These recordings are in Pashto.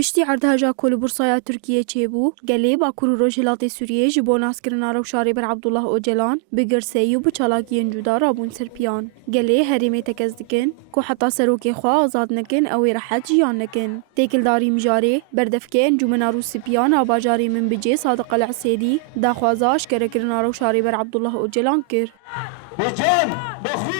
پشتی عردهجا کل بورسایا ترکیه چیبو گلی باکور و روجهلات سوریه جبو ناسکرنا روشاری بر عبدالله اوجلان بگرسی و بچالاکین جدا رابون سرپیان گلی هریمه تکزدکن کو حتی سروکی خواه آزاد نکن اوی راحت جیان نکن تیکل داری مجاره بردفکن جمنا رو سپیان آباجاری من بجی صادق العسیدی داخوازاش کرکرنا روشاری بر عبدالله اوجلان کر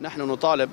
نحن نطالب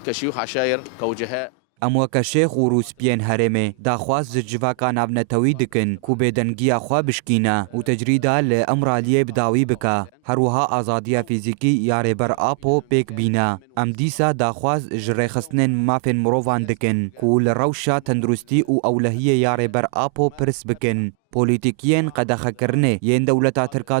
كشيوخ عشائر كوجهاء اموکه شیخ و روسپین هرمه داخواست جواکا نابنتوی دکن کو بدنگیا خوا بشکینه و تجریدا لامرالیه بداوی بکا هروها آزادیا فیزیکی یاره بر آپو پیک بینا ام دیسا داخواست جریخستنن مافن مروفان دکن کو لروشا تندرستی و اولهیه یاره بر آپو پرس بکن پولیتیکین قدخه کرنه ین دولتا ترکا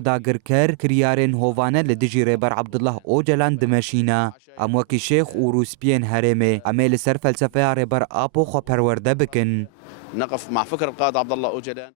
داگر کر کریارن هوانه لدجی ریبر عبدالله اوجلان دمشینا اموکی شیخ و روسپین هرمه امیل سر فلسفه ریبر آپو خو پرورده بکن نقف مع فكر القائد عبد الله اوجلان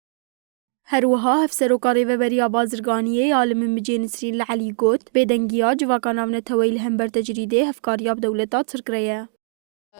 هروها هفسرو کاری و بریا بازرگانیه عالم بجی نسرین لعلی گوت بدنگیا جواکا نابنتوی لهم بر تجریده هفکاریا بدولتا ترکیه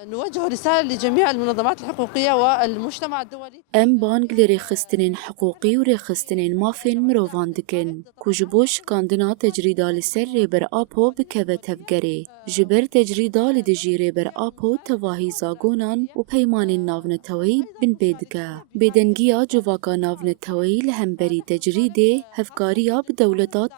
نوجه رسالة لجميع المنظمات الحقوقية والمجتمع الدولي. ام بانگ لرخستنين حقوقي ورخستنين مافين مروفان دكن كوجبوش كاندنا تجريدا لسر ريبر آبو بكوة تفگري جبر تجريدا لدجي ريبر آبو تواهي زاغونان و پيمان ناونتوي بن بيدكا بدنگيا جواكا ناونتوي لهمبري تجريده هفكاريا بدولتات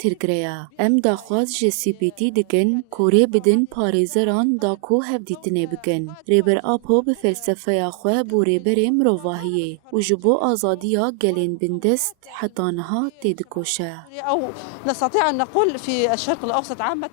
تركريا ام داخواز جسي بيتي دكن كوري بدن پاريزران داكو هفديتنه بكن ریبر آپو به فلسفه خواه بو ریبر مروواهیه و جبو آزادیا گلین بندست حتی نها تیدکوشه أو نستطيع أن نقول في الشرق الأوسط عامة